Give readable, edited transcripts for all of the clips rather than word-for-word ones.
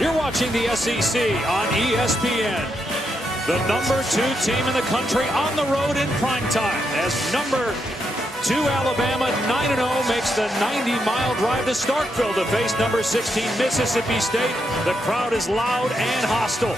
You're watching the SEC on ESPN. The number 2 team in the country on the road in primetime as number 2 Alabama 9-0 makes the 90-mile drive to Starkville to face number 16 Mississippi State. The crowd is loud and hostile.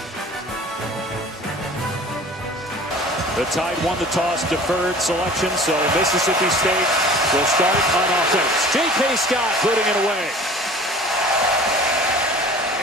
The Tide won the toss, deferred selection, so Mississippi State will start on offense. J.K. Scott putting it away.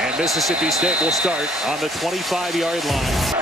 And Mississippi State will start on the 25-yard line.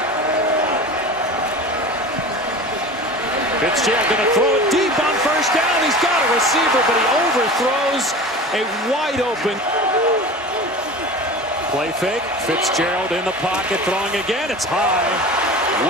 Fitzgerald going to throw it deep on first down. He's got a receiver, but he overthrows a wide open. Play fake. Fitzgerald in the pocket, throwing again. It's high,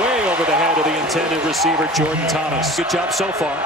way over the head of the intended receiver, Jordan Thomas. Good job so far.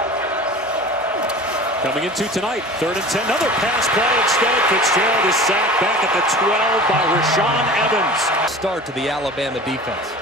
Coming into tonight, 3rd and 10. Another pass play instead. Fitzgerald is sacked back at the 12 by Rashaan Evans. Start to the Alabama defense.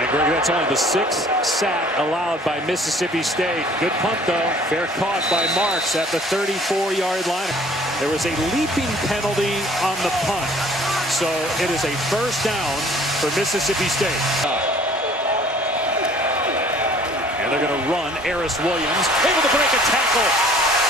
And Greg, that's only the 6th sack allowed by Mississippi State. Good punt, though. Fair caught by Marks at the 34-yard line. There was a leaping penalty on the punt. So it is a first down for Mississippi State. And they're going to run Aris Williams, able to break a tackle.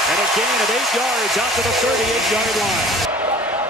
And a gain of 8 yards out to the 38-yard line.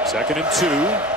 2nd and 2.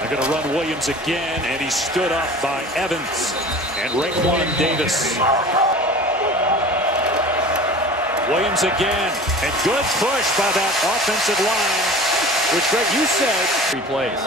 They're going to run Williams again, and he's stood up by Evans and Raekwon Davis. Williams again, and good push by that offensive line, which, Greg, you said. 3 plays.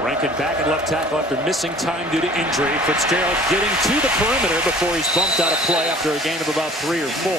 Rankin back at left tackle after missing time due to injury. Fitzgerald getting to the perimeter before he's bumped out of play after a gain of about 3 or 4.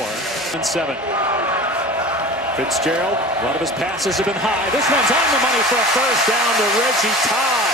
And 7. Fitzgerald, a lot of his passes have been high. This one's on the money for a first down to Reggie Todd.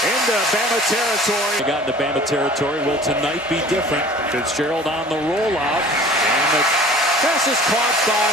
Into Bama territory. Got into Bama territory. Will tonight be different? Fitzgerald on the rollout. And the pass is caught by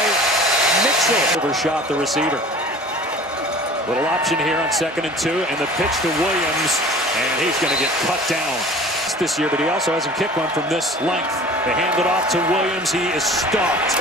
Mitchell. Overshot the receiver. Little option here on 2nd and 2. And the pitch to Williams. And he's going to get cut down this year, but he also hasn't kicked one from this length. They hand it off to Williams. He is stopped.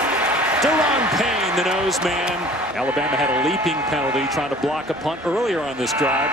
Deron Payne, the nose man. Alabama had a leaping penalty trying to block a punt earlier on this drive.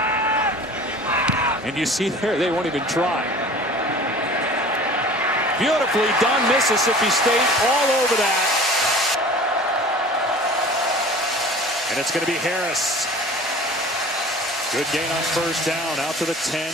And you see there, they won't even try. Beautifully done, Mississippi State all over that. And it's going to be Harris. Good gain on first down, out to the 10.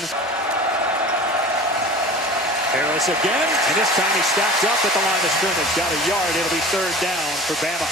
Harris again, and this time he stacks up at the line of scrimmage. Got a yard. It'll be 3rd down for Bama.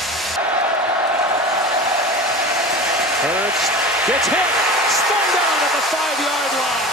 Hurts gets hit. Spun down at the 5-yard line.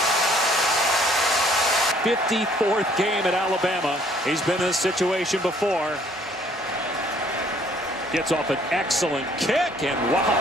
54th game at Alabama. He's been in this situation before. Gets off an excellent kick, and wow.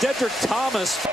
Dedrick Thomas.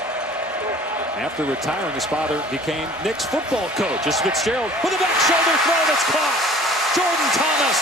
After retiring, his father became Nick's football coach. As Fitzgerald with a back shoulder throw that's caught. Jordan Thomas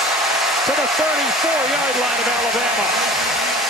to the 34-yard line of Alabama.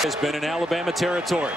Has been in Alabama territory.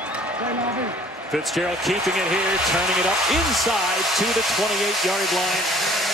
Fitzgerald keeping it here, turning it up inside to the 28-yard line.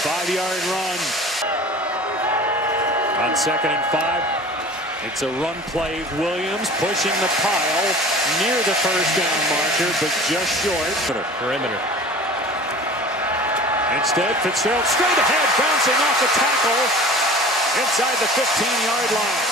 5-yard run. On 2nd and 5. It's a run play. Williams pushing the pile near the first down marker, but just short. Perimeter. Instead, Fitzgerald straight ahead, bouncing off the tackle inside the 15-yard line.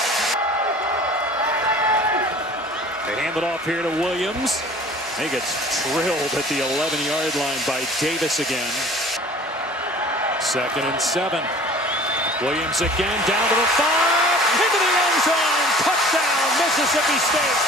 They hand it off here to Williams. He gets drilled at the 11-yard line by Davis again. 2nd and 7. Williams again down to the 5. Into the end zone. Touchdown, Mississippi State.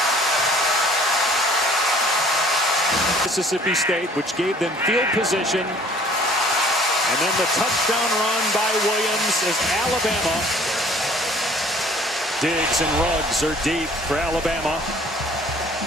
Mississippi State, which gave them field position. And then the touchdown run by Williams as Alabama. Diggs and Ruggs are deep for Alabama.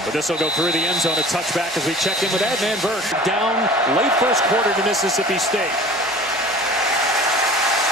But this will go through the end zone. A touchback as we check in with Adnan Burke. Down late first quarter to Mississippi State.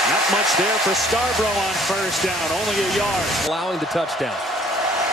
Not much there for Scarborough on first down, only a yard. Allowing the touchdown.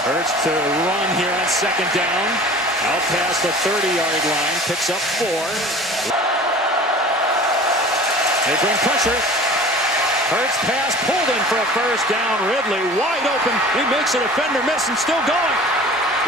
Hurts to run here on 2nd down. Out past the 30-yard line, picks up 4. They bring pressure. Hurts pass pulled in for a first down. Ridley wide open. He makes a defender miss and still going.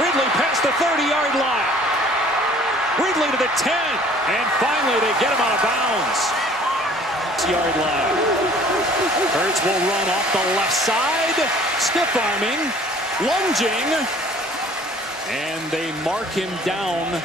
Ridley past the 30-yard line. Ridley to the 10. And finally they get him out of bounds. Yard line. Hurts will run off the left side. Stiff arming. Lunging. And they mark him down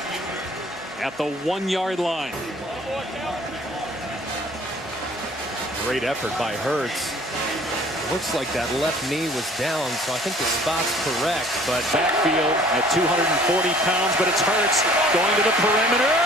at the 1 yard line. Great effort by Hurts. Looks like that left knee was down, so I think the spot's correct. But Backfield at 240 pounds, but it's Hurts going to the perimeter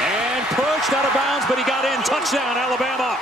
and pushed out of bounds, but he got in. Touchdown, Alabama.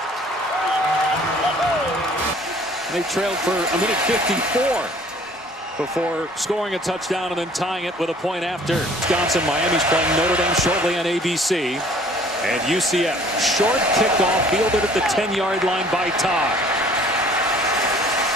They trailed for a minute 54 before scoring a touchdown and then tying it with a point after. Wisconsin, Miami's playing Notre Dame shortly on ABC. And UCF, short kickoff fielded at the 10-yard line by Todd.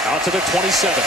Out to the 27.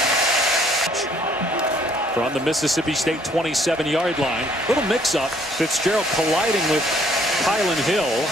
From the Mississippi State 27-yard line. Little mix-up. Fitzgerald colliding with Kylan Hill.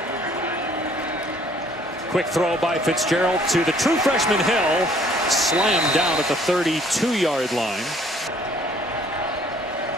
Quick throw by Fitzgerald to the true freshman Hill. Slammed down at the 32-yard line.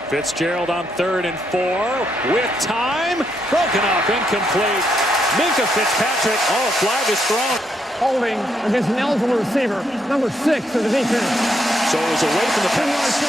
Fitzgerald on 3rd and 4 with time. Broken up, incomplete. Minkah Fitzpatrick. Oh, a flag is thrown. Holding against an eligible receiver, number 6 of the defense. So it was away from the pass.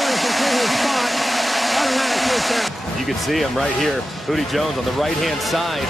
you can see him right here. Hootie Jones on the right-hand side.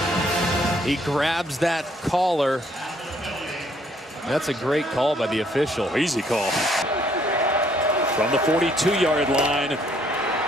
He grabs that collar. That's a great call by the official. Easy call. From the 42-yard line.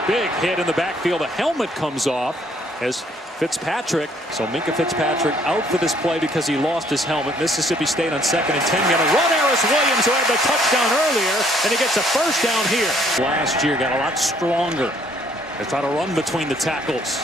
Big hit in the backfield. The helmet comes off as Fitzpatrick. So Minkah Fitzpatrick out for this play because he lost his helmet. Mississippi State on 2nd and 10. Going to run Harris Williams, who had the touchdown earlier, and he gets a first down here. Last year got a lot stronger. They try to run between the tackles.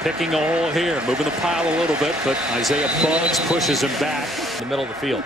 Picking a hole here, moving the pile a little bit, but Isaiah Buggs pushes him back. In the middle of the field.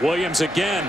Williams again.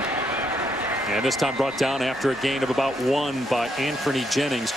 And this time brought down after a gain of about 1 by Anthony Jennings.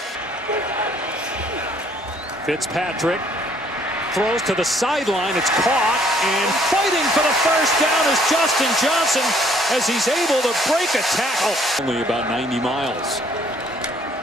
Fitzpatrick throws to the sideline. It's caught, and fighting for the first down is Justin Johnson as he's able to break a tackle. Only about 90 miles.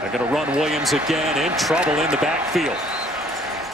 They're going to run Williams again, in trouble in the backfield.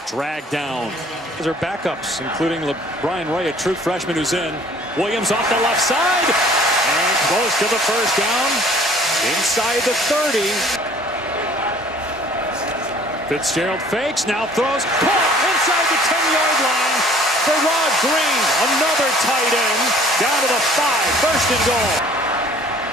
Dragged down. Those are backups, including Brian Ray, a true freshman who's in. Williams off the left side and close to the first down inside the 30. Fitzgerald fakes, now throws, caught inside the 10-yard line for Rod Green. Another tight end down to the 5. First and goal.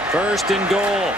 First and goal.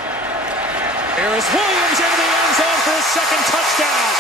Harris Williams into the end zone for his second touchdown.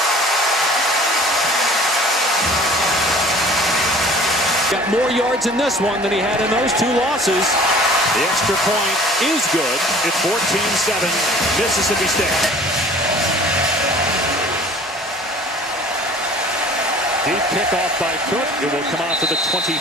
Got more yards in this one than he had in those 2 losses. The extra point is good. It's 14-7 Mississippi State. Deep kickoff by Cook. It will come out to the 25.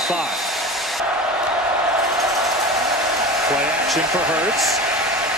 Play action for Hurts.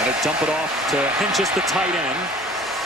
Going to dump it off to Hentges, the tight end,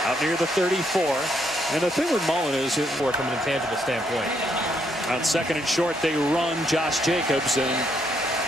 out near the 34. And the thing with Mullen is, from an intangible standpoint. On 2nd and short, they run Josh Jacobs, and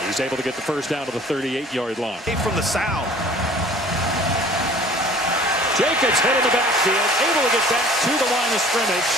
he's able to get the first down to the 38-yard line. From the sound. Jacobs hit in the backfield, able to get back to the line of scrimmage.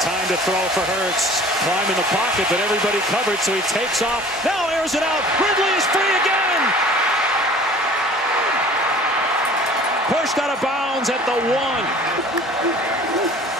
Time to throw for Hurts. Climb in the pocket, but everybody covered, so he takes off. Now airs it out. Ridley is free again. Pushed out of bounds at the 1.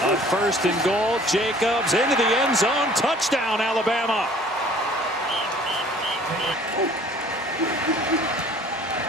On 1st and goal, Jacobs into the end zone. Touchdown, Alabama.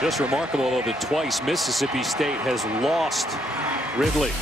Just remarkable that twice Mississippi State has lost Ridley.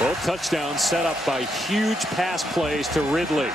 Both touchdowns set up by huge pass plays to Ridley.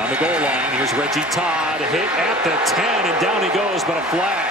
On the goal line, here's Reggie Todd, hit at the 10, and down he goes, but a flag.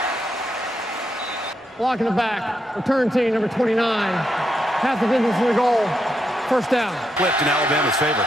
Block in the back, return team number 29. Half the distance from the goal, first down. Flipped in Alabama's favor.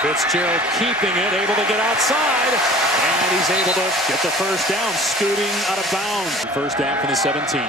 Fitzgerald keeping it, able to get outside, and he's able to get the first down, scooting out of bounds. First down from the 17.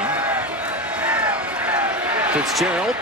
Fitzgerald.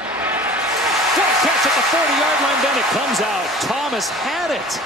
Great catch at the 40-yard line, then it comes out. Thomas had it,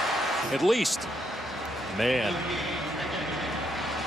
at least. Man.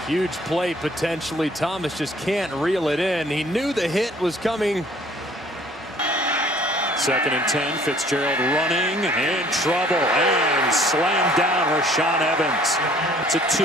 Huge play potentially. Thomas just can't reel it in. He knew the hit was coming. 2nd and 10. Fitzgerald running in trouble and slammed down Rashaan Evans. It's a 2.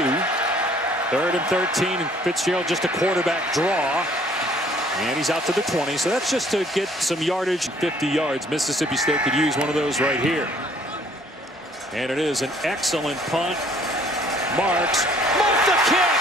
3rd and 13. And Fitzgerald just a quarterback draw. And he's out to the 20. So that's just to get some yardage. 50 yards. Mississippi State could use one of those right here. And it is an excellent punt. Marks the kick,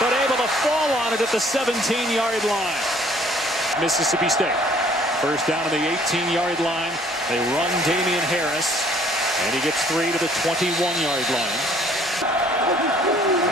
but able to fall on it at the 17-yard line. Mississippi State. 1st down on the 18-yard line. They run Damian Harris, and he gets 3 to the 21-yard line.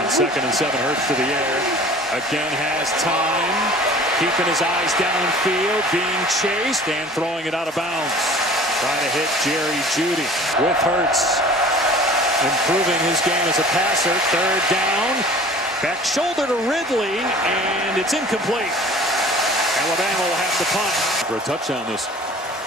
On 2nd and 7, Hurts to the air. Again has time. Keeping his eyes downfield, being chased, and throwing it out of bounds. Trying to hit Jerry Jeudy with Hurts. Improving his game as a passer. 3rd down. Back shoulder to Ridley, and it's incomplete. Alabama will have to punt. For a touchdown this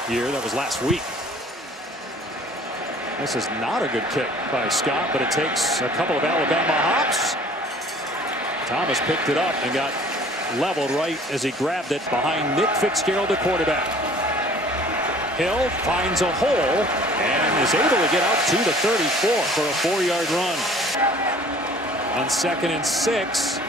year. That was last week. This is not a good kick by Scott, but it takes a couple of Alabama hops. Thomas picked it up and got leveled right as he grabbed it behind Nick Fitzgerald, the quarterback. Hill finds a hole and is able to get out to the 34 for a 4-yard run. On 2nd and 6,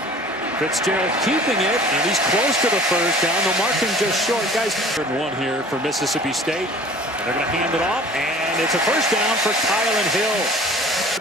Fitzgerald keeping it, and he's close to the 1st down. The marking just short. Guys, 3rd and 1 here for Mississippi State. And they're going to hand it off, and it's a 1st down for Kylan Hill.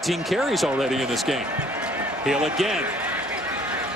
13 carries already in this game. Hill again.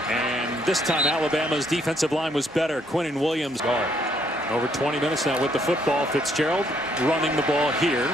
And this time Alabama's defensive line was better. Quinnen Williams guard. Over 20 minutes now with the football. Fitzgerald running the ball here.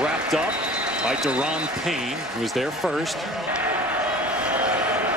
Wrapped up by Deron Payne, who was there first.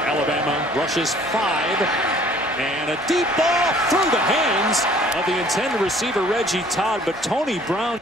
Alabama rushes 5. And a deep ball through the hands of the intended receiver, Reggie Todd. But Tony Brown.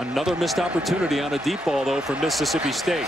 Another missed opportunity on a deep ball, though, for Mississippi State.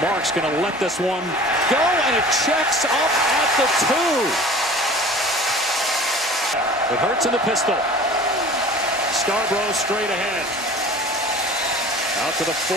Mark's going to let this one go, and it checks up at the 2. With Hurts in the pistol. Scarborough straight ahead. Out to the 4.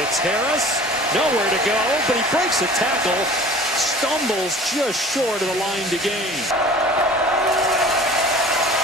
It's Harris. Nowhere to go, but he breaks a tackle. Stumbles just short of the line to gain.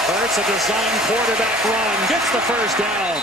Hurts a design quarterback run. Gets the 1st down.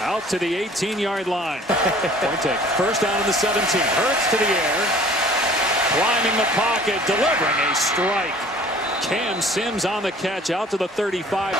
Out to the 18-yard line. Point take. 1st down in the 17. Hurts to the air. Climbing the pocket, delivering a strike. Cam Sims on the catch out to the 35.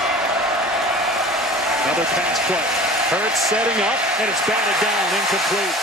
Another pass play. Hurts setting up, and it's batted down, incomplete.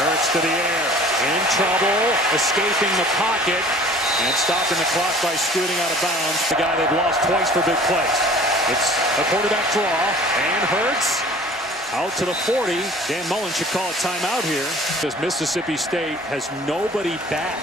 Hurts to the air, in trouble, escaping the pocket, and stopping the clock by scooting out of bounds. The guy they've lost twice for big plays. It's a quarterback draw, and Hurts out to the 40. Dan Mullen should call a timeout here because Mississippi State has nobody back.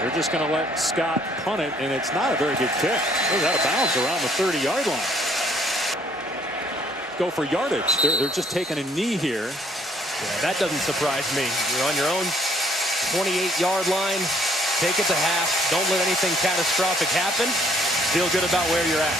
They're just going to let Scott punt it, and it's not a very good kick. It was out of bounds around the 30-yard line. Go for yardage. They're just taking a knee here. Yeah, that doesn't surprise me. You're on your own 28-yard line. Take it to half. Don't let anything catastrophic happen. Feel good about where you're at.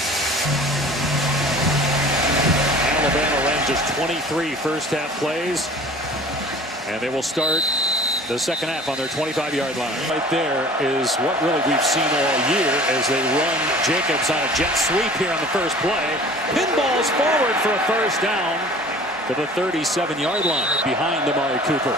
Alabama ran just 23 first-half plays, and they will start the 2nd half on their 25-yard line. Right there is what really we've seen all year as they run Jacobs on a jet sweep here on the first play. Pinballs forward for a 1st down to the 37-yard line behind Amari Cooper.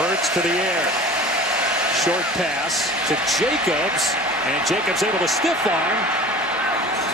Hurts to the air. Short pass to Jacobs, and Jacobs able to stiff arm.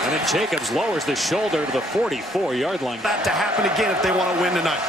And then Jacobs lowers the shoulder to the 44-yard line. That to happen again if they want to win tonight.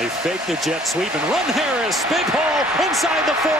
They fake the jet sweep and run Harris. Big hole inside the 40.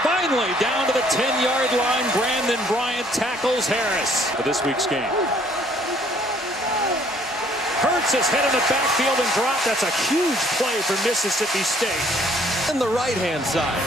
Finally down to the 10-yard line. Brandon Bryant tackles Harris for this week's game. Hurts his head in the backfield and dropped. That's a huge play for Mississippi State. On the right-hand side.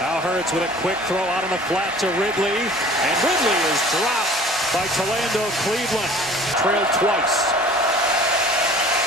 Now Hurts with a quick throw out on the flat to Ridley. And Ridley is dropped by Tolando Cleveland. Trailed twice.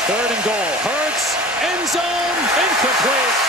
3rd and goal. Hurts, end zone, incomplete.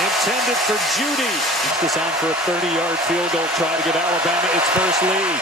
intended for Judy. This on for a 30-yard field goal, try to give Alabama its first lead.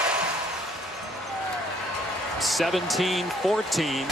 17-14.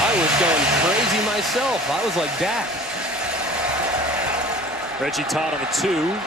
I was going crazy myself. I was like Dak. Reggie Todd on the 2.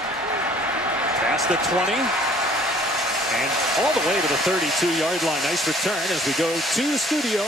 Past the 20. And all the way to the 32-yard line. Nice return as we go to the studio.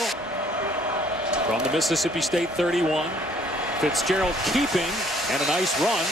From the Mississippi State 31. Fitzgerald keeping, and a nice run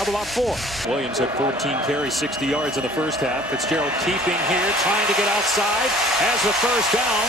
of about 4. Williams had 14 carries, 60 yards in the first half. Fitzgerald keeping here, trying to get outside, has the first down,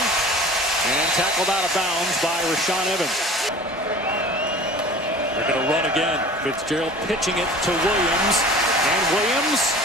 and tackled out of bounds by Rashaan Evans. They're going to run again. Fitzgerald pitching it to Williams, and Williams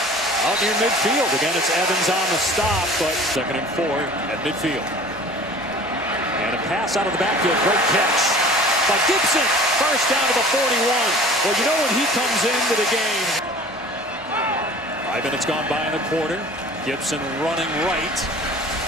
out near midfield. Again, it's Evans on the stop, but 2nd and 4 at midfield. And a pass out of the backfield, great catch by Gibson. First down to the 41. Well, you know when he comes into the game. 5 minutes gone by in the quarter. Gibson running right.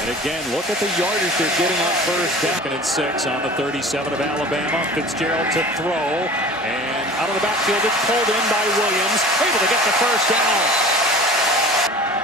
And again, look at the yardage they're getting on first down. 2nd and 6 on the 37 of Alabama. Fitzgerald to throw. And out of the backfield, it's pulled in by Williams. Able to get the first down.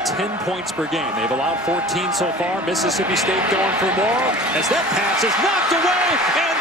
10 points per game. They've allowed 14 so far. Mississippi State going for more. As that pass is knocked away. And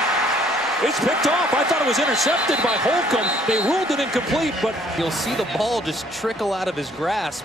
it's picked off. I thought it was intercepted by Holcomb. They ruled it incomplete, but You'll see the ball just trickle out of his grasp.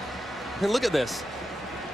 Here, look at this.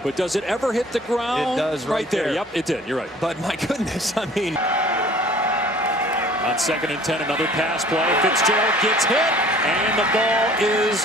but does it ever hit the ground? It does right there. Yep, it did. You're right. But my goodness, I mean. On 2nd and 10, another pass play. Fitzgerald gets hit, and the ball is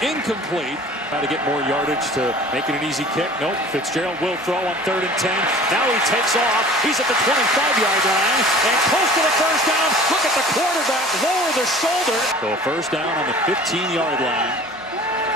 incomplete. Try to get more yardage to make it an easy kick. Nope. Fitzgerald will throw on 3rd and 10. Now he takes off. He's at the 25-yard line and close to the first down. Look at the quarterback lower the shoulder. So a first down on the 15-yard line.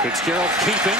Fitzgerald keeping.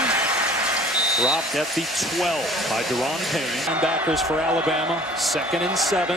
Dropped at the 12 by Deron Payne. Linebackers for Alabama. 2nd and 7.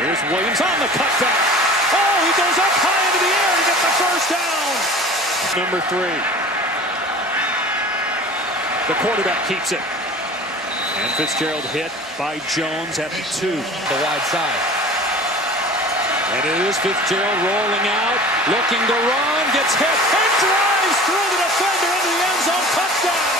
Here's Williams on the cutback. Oh, he goes up high into the air to get the first down. Number 3. The quarterback keeps it. And Fitzgerald hit by Jones at the 2. The wide side. And it is Fitzgerald rolling out, looking to run, gets hit, and drives through the defender into the end zone. Touchdown!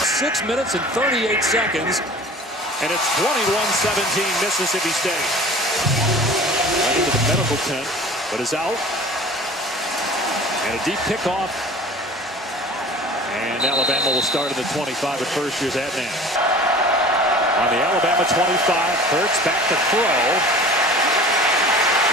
6 minutes and 38 seconds, and it's 21-17 Mississippi State. Right into the medical tent, but is out. And a deep kickoff. And Alabama will start at the 25 at first. Here's Adnan. On the Alabama 25, Hurts back to throw.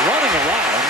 Running around.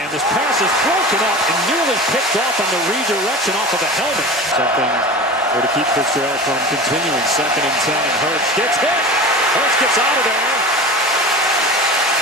And this pass is broken up and nearly picked off on the redirection off of the helmet. Something to keep Fitzgerald from continuing. 2nd and 10. Hurts gets hit. Hurts gets out of there.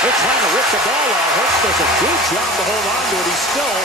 They're trying to rip the ball out. Hurts does a good job to hold on to it. He's still.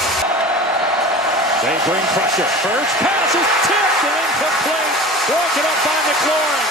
They bring pressure. First pass is tipped and incomplete. Broken up by McLaurin.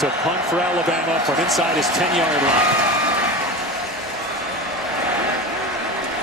To punt for Alabama from inside his 10-yard line.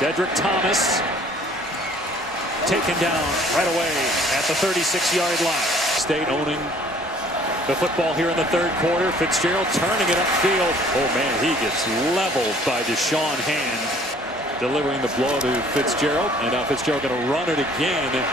Dedrick Thomas taken down right away at the 36-yard line. State owning the football here in the 3rd quarter. Fitzgerald turning it upfield. Oh, man, he gets leveled by Deshaun Hand. Delivering the blow to Fitzgerald. And now Fitzgerald going to run it again. And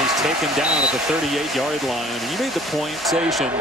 he's taken down at the 38-yard line. And he made the point, Station,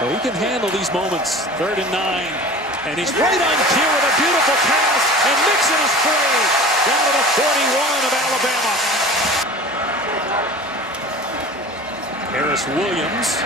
so he can handle these moments. 3rd and 9. And he's right on cue with a beautiful pass. And Mixon is free. Down to the 41 of Alabama. Harris Williams,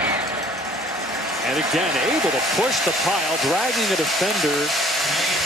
and again able to push the pile, dragging the defender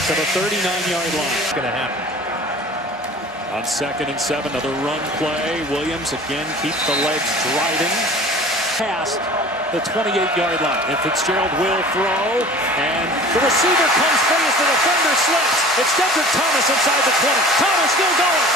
to the 39-yard line. It's going to happen. On 2nd and 7, another run play. Williams again keeps the legs driving past the 28-yard line. And Fitzgerald will throw, and the receiver comes free as the defender slips. It's Dedrick Thomas inside the 20. Thomas still going.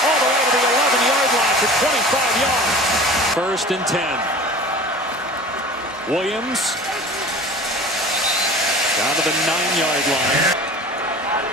All the way to the 11-yard line for 25 yards. 1st and 10. Williams down to the 9-yard line.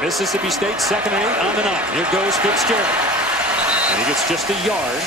Mississippi State 2nd and 8 on the 9. Here goes Fitzgerald. And he gets just a yard.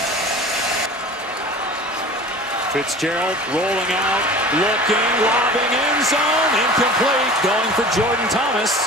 Fitzgerald rolling out, looking, lobbing, end zone, incomplete, going for Jordan Thomas.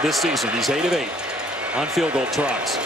This season, he's 8 of 8 on field goal tries.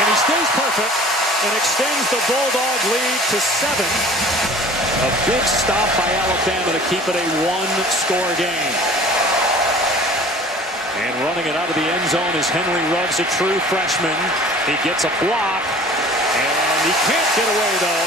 And he stays perfect and extends the Bulldog lead to 7. A big stop by Alabama to keep it a one-score game. And running it out of the end zone is Henry Ruggs, a true freshman. He gets a block. And he can't get away, though,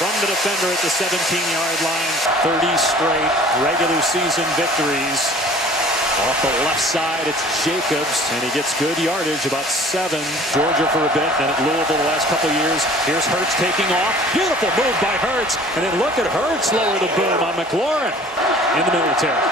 from the defender at the 17-yard line. 30 straight regular season victories. Off the left side, it's Jacobs, and he gets good yardage, about 7. Georgia for a bit, and at Louisville the last couple of years. Here's Hurts taking off. Beautiful move by Hurts. And then look at Hurts lower the boom on McLaurin in the military.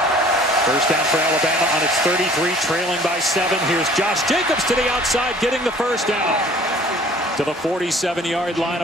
First down for Alabama on its 33, trailing by 7. Here's Josh Jacobs to the outside, getting the first down to the 47-yard line.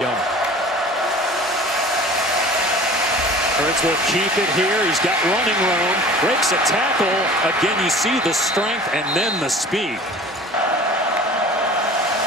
Hurts will keep it here. He's got running room. Breaks a tackle. Again, you see the strength and then the speed.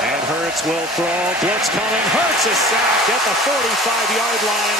And Hurts will throw. Blitz coming. Hurts is sacked at the 45-yard line.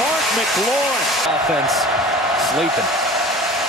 Mark McLaurin. Offense sleeping.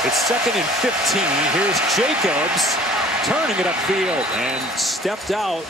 It's 2nd and 15. Here's Jacobs turning it upfield and stepped out.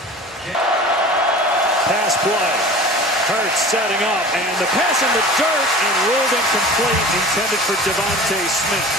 Pass play. Hurts setting up, and the pass in the dirt and ruled incomplete, intended for Devontae Smith.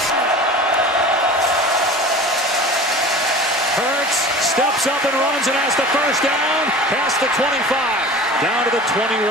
Hurts steps up and runs and has the first down, past the 25, down to the 21.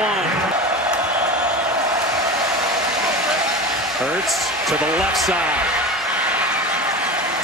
Hurts to the left side.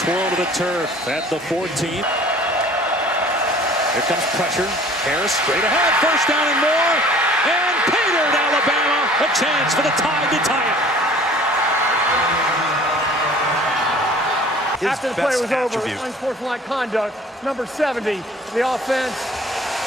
Twirl to the turf at the 14. Here comes pressure. Harris straight ahead, first down and more. And Petered Alabama, a chance for the Tide to tie it. After the play was over, unsportsmanlike conduct, number 70, the offense.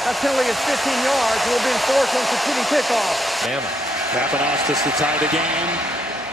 That penalty is 15 yards. Will be enforced on competing kickoff. Bama. Pappanastis to tie the game.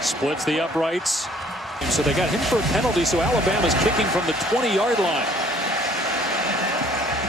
Splits the uprights. So they got him for a penalty, so Alabama's kicking from the 20-yard line.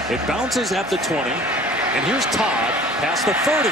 It bounces at the 20. And here's Todd past the 30.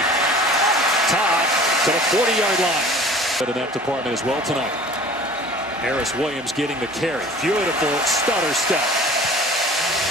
Todd to the 40-yard line. But in that department as well tonight. Harris Williams getting the carry. Beautiful stutter step.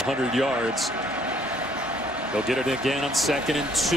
100 yards. They'll get it again on 2nd and 2.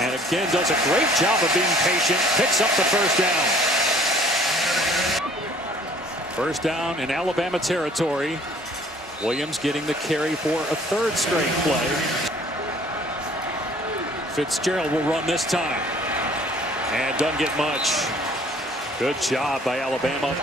And again does a great job of being patient. Picks up the first down. First down in Alabama territory. Williams getting the carry for a 3rd straight play. Fitzgerald will run this time. And doesn't get much. Good job by Alabama.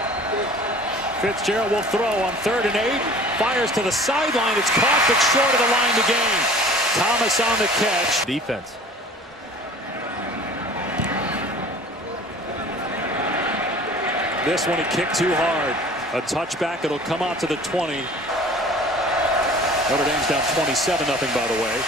Fitzgerald will throw on 3rd and 8. Fires to the sideline. It's caught but short of the line to gain. Thomas on the catch. Defense. This one he kicked too hard. A touchback. It'll come out to the 20. Notre Dame's down 27-0, by the way.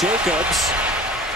Jacobs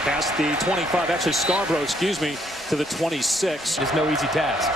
past the 25. Actually, Scarborough, excuse me, to the 26. It's no easy task.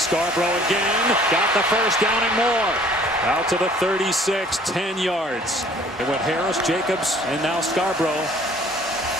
Scarborough again. Got the first down and more. Out to the 36, 10 yards. It went Harris, Jacobs, and now Scarborough.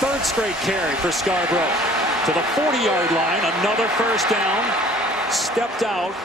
3rd straight carry for Scarborough. To the 40-yard line. Another first down. Stepped out.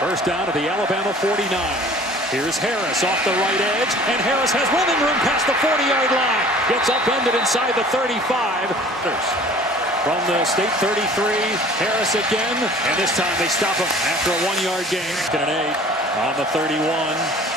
First down to the Alabama 49. Here's Harris off the right edge, and Harris has running room past the 40-yard line. Gets upended inside the 35. From the state 33, Harris again, and this time they stop him after a 1-yard gain. 2nd and 8 on the 31.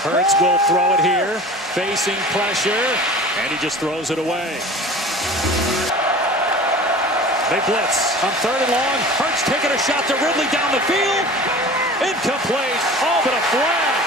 Hurts will throw it here, facing pressure, and he just throws it away. They blitz on 3rd and long. Hurts taking a shot to Ridley down the field. Incomplete. All but a flag.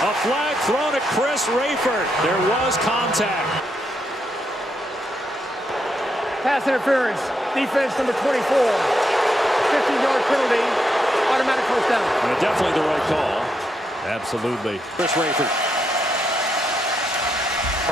A flag thrown at Chris Rayford. There was contact. Pass interference. Defense number 24. 15-yard penalty. Automatic first down. And definitely the right call. Absolutely. Chris Rayford.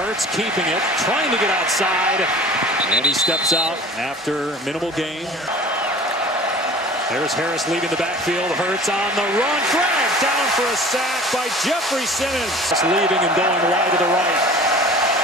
Hurts keeping it, trying to get outside. And he steps out after minimal gain. There's Harris leaving the backfield. Hurts on the run. Dragged down for a sack by Jeffrey Simmons. Leaving and going wide to the right.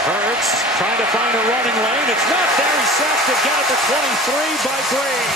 Hurts Hurts trying to find a running lane. It's not there. He's sacked again at the 23 by Green.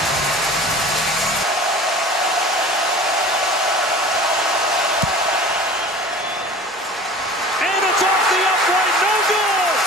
And it's off the upright. No good.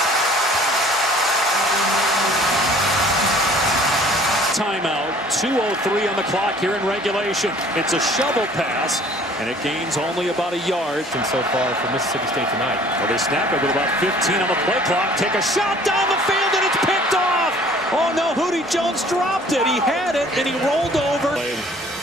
Timeout. 2:03 on the clock here in regulation. It's a shovel pass, and it gains only about a yard. And so far for Mississippi State tonight. Well, they snap it with about 15 on the play clock. Take a shot down the field, and it's picked off. Oh, no, Hootie Jones dropped it. He had it, and he rolled over.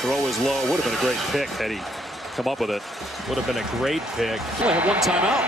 Throw is low. Would have been a great pick had he come up with it. Would have been a great pick. Only had one timeout.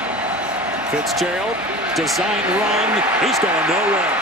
Fitzgerald, design run. He's going nowhere.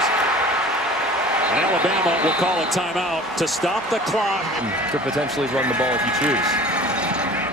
And Alabama will call a timeout to stop the clock. Could potentially run the ball if you choose.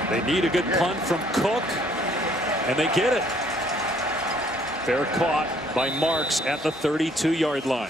They need a good punt from Cook, and they get it. Fair caught by Marks at the 32-yard line.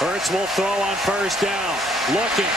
Hurts will throw on first down. Looking.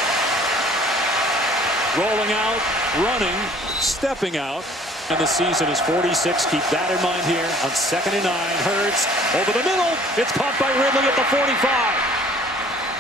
Rolling out, running, stepping out. And the season is 46. Keep that in mind here on 2nd and 9. Hurts over the middle. It's caught by Ridley at the 45.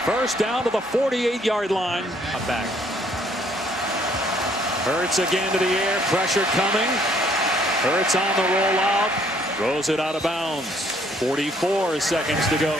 First down to the 48-yard line. Back. Hurts again to the air. Pressure coming. Hurts on the rollout. Throws it out of bounds. 44 seconds to go.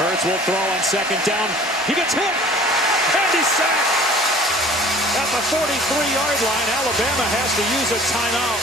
Hurts will throw on 2nd down. He gets hit. And he's sacked. At the 43-yard line, Alabama has to use a timeout.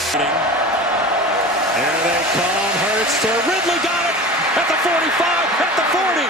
There they come. Hurts to Ridley. Got it at the 45, at the 40.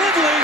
Ridley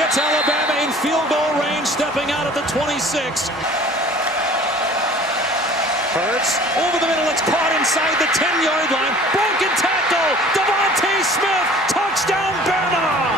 gets Alabama in field goal range, stepping out at the 26. Hurts over the middle. It's caught inside the 10-yard line. Broken tackle. Devontae Smith. Touchdown, Bama.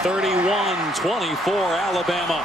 31-24 Alabama.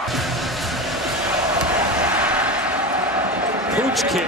Pooch kick.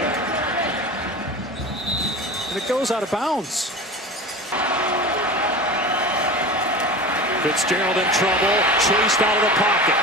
And it goes out of bounds. Fitzgerald in trouble. Chased out of the pocket.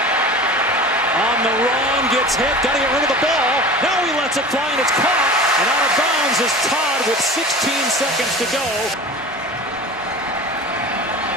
On the run. Gets hit. Got to get rid of the ball. Now he lets it fly and it's caught. And out of bounds is Todd with 16 seconds to go.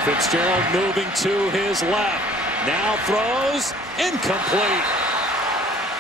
Fitzgerald moving to his left. Now throws. Incomplete.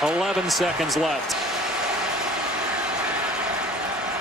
11 seconds left.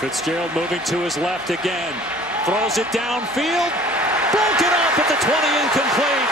Fitzgerald moving to his left again. Throws it downfield. Broken up at the 20. Incomplete.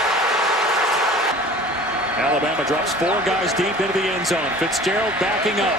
Alabama drops 4 guys deep into the end zone. Fitzgerald backing up.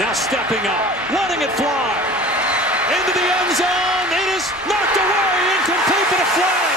Now stepping up. Letting it fly. Into the end zone. It is knocked away. Incomplete, but a flag.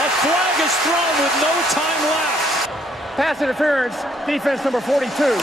A flag is thrown with no time left. Pass interference, defense number 42. 50-yard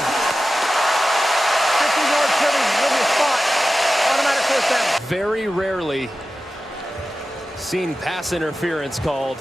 penalty, will be a spot. Automatic first down. Very rarely seen pass interference called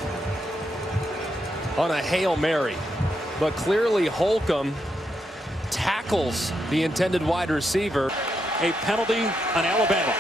on a Hail Mary. But clearly Holcomb tackles the intended wide receiver. A penalty on Alabama.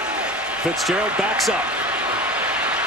Fitzgerald backs up.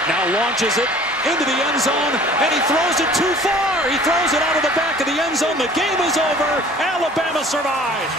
Now launches it into the end zone, and he throws it too far. He throws it out of the back of the end zone. The game is over. Alabama survives.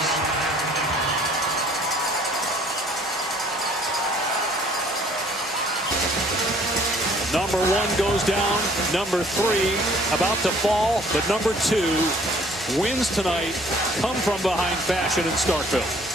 Number 1 goes down. Number 3 about to fall, but number 2 wins tonight. Come from behind fashion in Starkville.